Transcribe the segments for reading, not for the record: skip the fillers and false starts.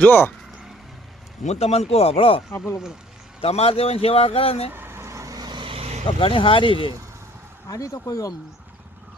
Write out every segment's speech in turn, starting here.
જો હું તમને કહું હબળો, હા બોલો બોલો. તમારે જેવાની સેવા કરે ને તો ઘણી સારી છે. આની તો કોઈ આમ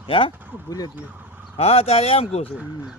હે ભૂલે જ નહીં. હા તારે એમ કહું છું. હમ.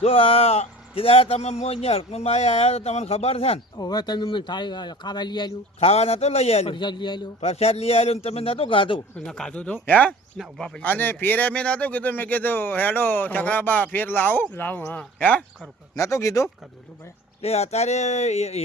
જો આ સીધા તમે અહીંયા હરકુંડમાં આવ્યા તો તમને ખબર છે ને, હવે તમે મને થાય ખાવા લઈ આવ્યું, ખાવા નતું લઈ આવ્યું, પ્રસાદ લઈ આવ્યો, પ્રસાદ લઈ આવ્યું ને તમે નતું ખાધું. ના ખાધું તો હે ના ઉભા પછી અને ફેરે મેં નતું કીધું, મેં કીધું હેડો ચકરાબા ફેર લાવો. લાવો હા હે ખરું ખરું નતું કીધું. ખાધું હતું ભાઈ. એ અત્યારે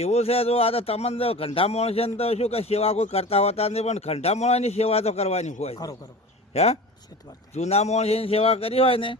એવું છે તો આ તો તમને ઘંટા માણસ છે ને તો શું કે સેવા કોઈ કરતા હોતા નહીં, પણ ઘંટા માણસની સેવા તો કરવાની હોય. ખરો ખરો હે સત વાત. જૂના માણસની સેવા કરી હોય ને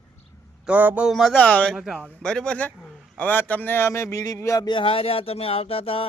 તો બહુ મજા આવે. મજા આવે. બરાબર છે. હવે તમને અમે બીડી પીવા બે હાર્યા, તમે આવતા હતા,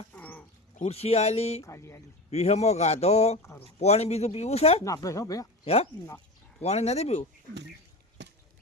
ખુરશી આલી, ખાલી આલી વિહમો ગાધો, ખરું. પાણી બીજું પીવું છે? ના ભાઈ હો ભાઈ. હે ના પાણી નથી પીવું.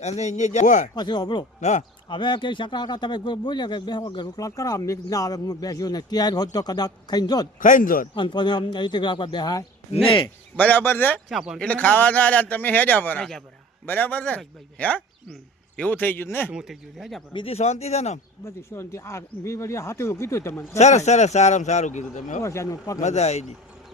અને અહીંયા જા- પછી હબળો હા હવે કઈ સકા તમે બોલ્યા કે બે વગર રોટલા કરા મેં કીધું ના હવે હું બેસ્યો ને તૈયાર હોત તો કદાચ ખાઈને જોત ખાઈને જો અને પછી આમ રીતે રાખવા બેહાય ને બરાબર છે. ચા પાણી એટલે ખાવાના આલ્યા તમે હેડ્યા પર થઈ જાય બરાબર. બરાબર છે. બસ, બસ, બસ. હે હમ. એવું થઈ ગયું ને. હું થઈ ગયું થઈ જાય બરાબર. બીજી શાંતિ છે ને? બધી શાંતિ આ મી વળી હાથું કીધું તમને સરસ સરસ, સારામાં સારું કીધું તમે હો. બસ એનું પગ મજા આવી ગઈ.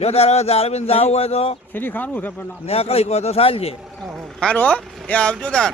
જો તારે હવે જાળવીને જવું હોય તો શરીર ખારું છે પણ નીકળી કહો તો ચાલશે. ઓહો. સારું હો, એ આવજો તાર.